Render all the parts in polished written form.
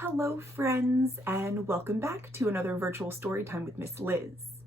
Hello friends, and welcome back to another virtual story time with Miss Liz.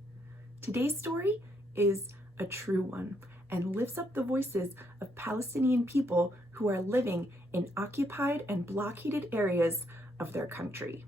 Today's story is a true one and lifts up the voices of Palestinian people who are living in occupied and blockaded areas of their country.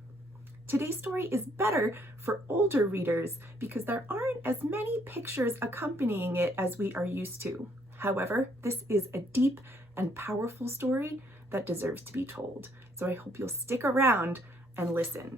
Today's story is better for older readers because there aren't as many pictures accompanying it as we are used to. However, this is a deep and powerful story that deserves to be told. So I hope you'll stick around and listen.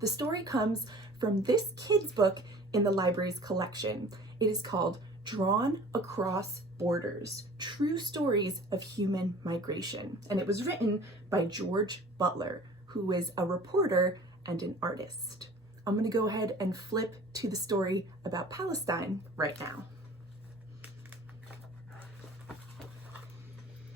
The story comes from this kid's book in the library's collection. It is called Drawn Across Borders, True Stories of Human Migration. And it was written by George Butler, who is a reporter and an artist. I'm gonna go ahead and flip to the story about Palestine right now.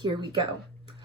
Here we go.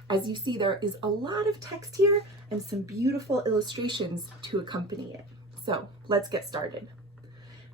As you see, there is a lot of text here and some beautiful illustrations to accompany it. So let's get started.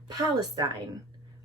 Palestine,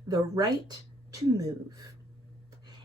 the right to move.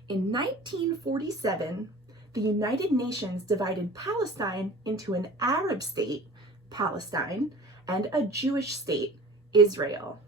In 1947, the United Nations divided Palestine into an Arab state, Palestine, and a Jewish state, Israel.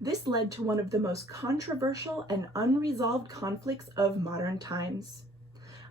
This led to one of the most controversial and unresolved conflicts of modern times.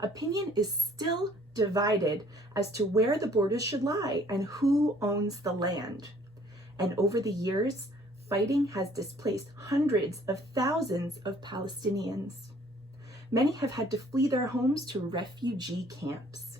Opinion is still divided as to where the borders should lie and who owns the land. And over the years, fighting has displaced hundreds of thousands of Palestinians. Many have had to flee their homes to refugee camps.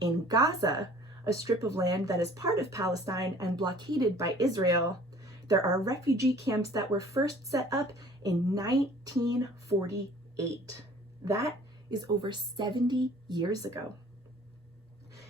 In Gaza, a strip of land that is part of Palestine and blockaded by Israel, there are refugee camps that were first set up in 1948. That is over 70 years ago.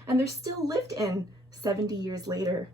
And they're still lived in 70 years later.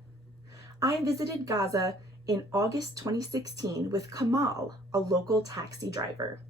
I visited Gaza in August 2016 with Kamal, a local taxi driver.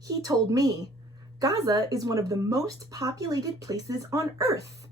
He told me, Gaza is one of the most populated places on earth.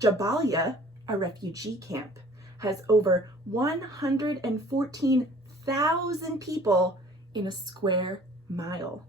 Jabalia, a refugee camp, has over 114,000 people in a square mile.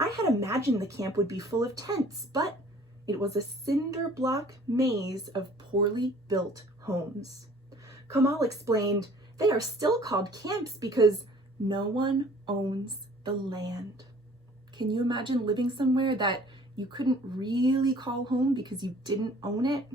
I had imagined the camp would be full of tents, but it was a cinder block maze of poorly built homes. Kamal explained they are still called camps because no one owns the land. Can you imagine living somewhere that you couldn't really call home because you didn't own it?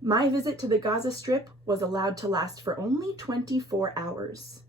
My visit to the Gaza Strip was allowed to last for only 24 hours.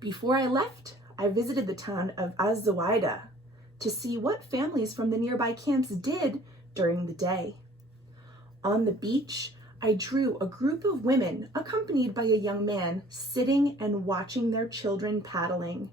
Before I left, I visited the town of Az-Zawaida to see what families from the nearby camps did during the day. On the beach, I drew a group of women accompanied by a young man sitting and watching their children paddling.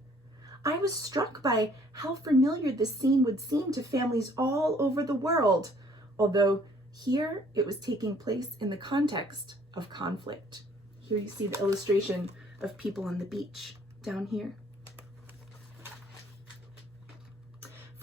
I was struck by how familiar this scene would seem to families all over the world, although here it was taking place in the context of conflict. Here you see the illustration of people on the beach down here.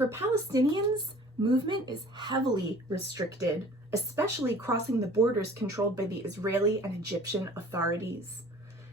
For Palestinians, movement is heavily restricted, especially crossing the borders controlled by the Israeli and Egyptian authorities.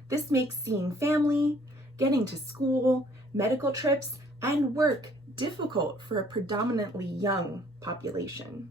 This makes seeing family, getting to school, medical trips, and work difficult for a predominantly young population.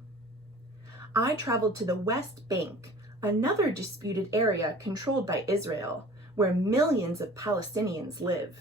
I traveled to the West Bank, another disputed area controlled by Israel, where millions of Palestinians live.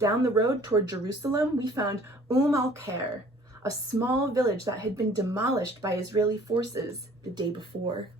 Down the road toward Jerusalem, we found al-Khair, a small village that had been demolished by Israeli forces the day before.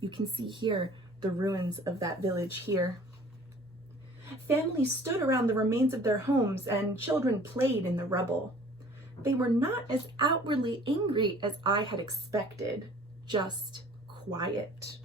You can see here the ruins of that village here. Families stood around the remains of their homes and children played in the rubble. They were not as outwardly angry as I had expected, just quiet.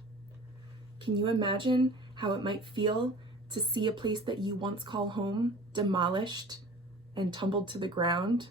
Can you imagine how it might feel to see a place that you once called home demolished and tumbled to the ground?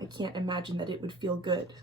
I can't imagine that it would feel good.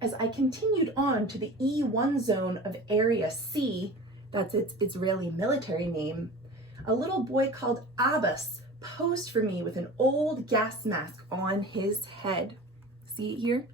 As I continued on to the E1 zone of Area C, that's its Israeli military name, a little boy called Abbas posed for me with an old gas mask on his head. See it here?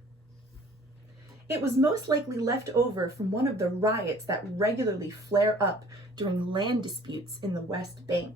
It was most likely left over from one of the riots that regularly flare up during land disputes in the West Bank.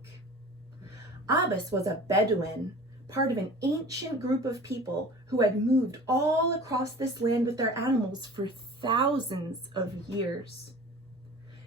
Abbas was a Bedouin, part of an ancient group of people who had moved all across this land with their animals for thousands of years.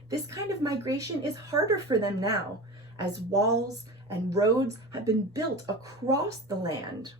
This kind of migration is harder for them now, as walls and roads have been built across the land.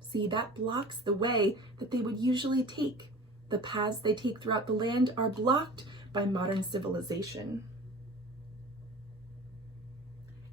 See, that blocks the way that they would usually take. The paths they take throughout the land are blocked by modern civilization.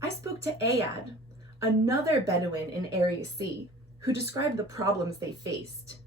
I spoke to Ayad, another Bedouin in Area C, who described the problems they faced.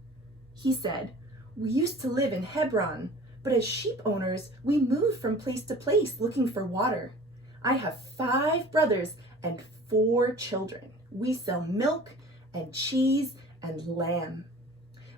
He said, "We used to live in Hebron, but as sheep owners, we moved from place to place looking for water. I have 5 brothers and 4 children. We sell milk and cheese and lamb."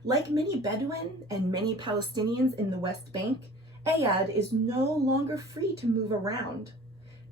Like many Bedouin and many Palestinians in the West Bank, Ayad is no longer free to move around.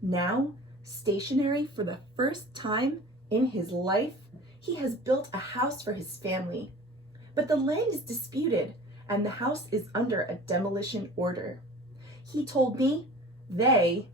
Now, stationary for the first time in his life, he has built a house for his family. But the land is disputed, and the house is under a demolition order. He told me they,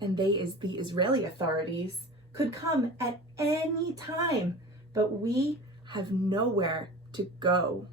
and they is the Israeli authorities, could come at any time, but we have nowhere to go.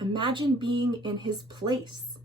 Imagine being in his place,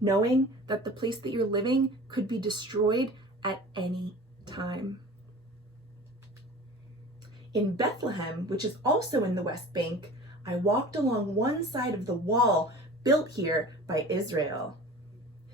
knowing that the place that you're living could be destroyed at any time. In Bethlehem, which is also in the West Bank, I walked along one side of the wall built here by Israel.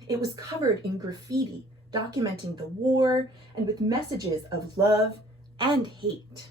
It was covered in graffiti, documenting the war and with messages of love and hate.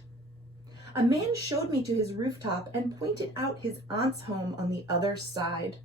A man showed me to his rooftop and pointed out his aunt's home on the other side,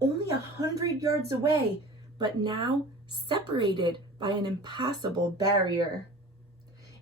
only 100 yards away, but now separated by an impassable barrier.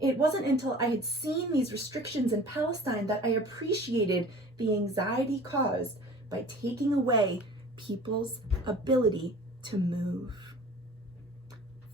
It wasn't until I had seen these restrictions in Palestine that I appreciated the anxiety caused by taking away people's ability to move.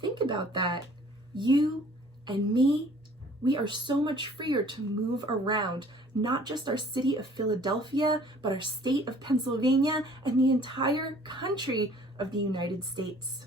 Think about that. You and me, we are so much freer to move around, not just our city of Philadelphia, but our state of Pennsylvania and the entire country of the United States.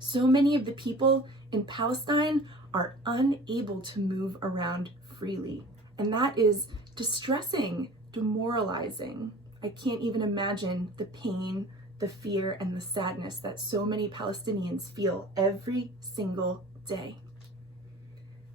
So many of the people in Palestine are unable to move around freely, and that is distressing, demoralizing. I can't even imagine the pain, the fear, and the sadness that so many Palestinians feel every single day.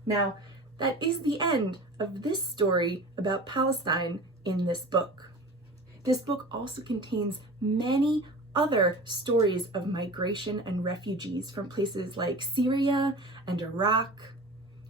Now, that is the end of this story about Palestine in this book. This book also contains many other stories of migration and refugees from places like Syria and Iraq.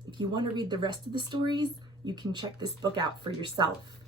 If you want to read the rest of the stories, you can check this book out for yourself.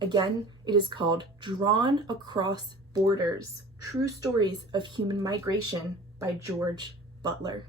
Again, it is called Drawn Across Borders: True Stories of Human Migration by George Butler.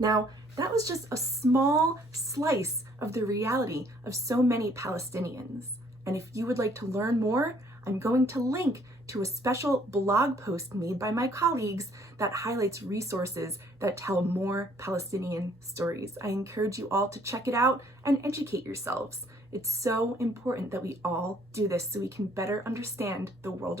Now, that was just a small slice of the reality of so many Palestinians. And if you would like to learn more, I'm going to link to a special blog post made by my colleagues that highlights resources that tell more Palestinian stories. I encourage you all to check it out and educate yourselves. It's so important that we all do this so we can better understand the world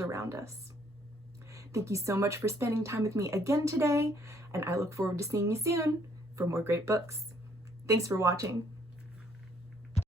around us. Thank you so much for spending time with me again today, and I look forward to seeing you soon for more great books. Thanks for watching.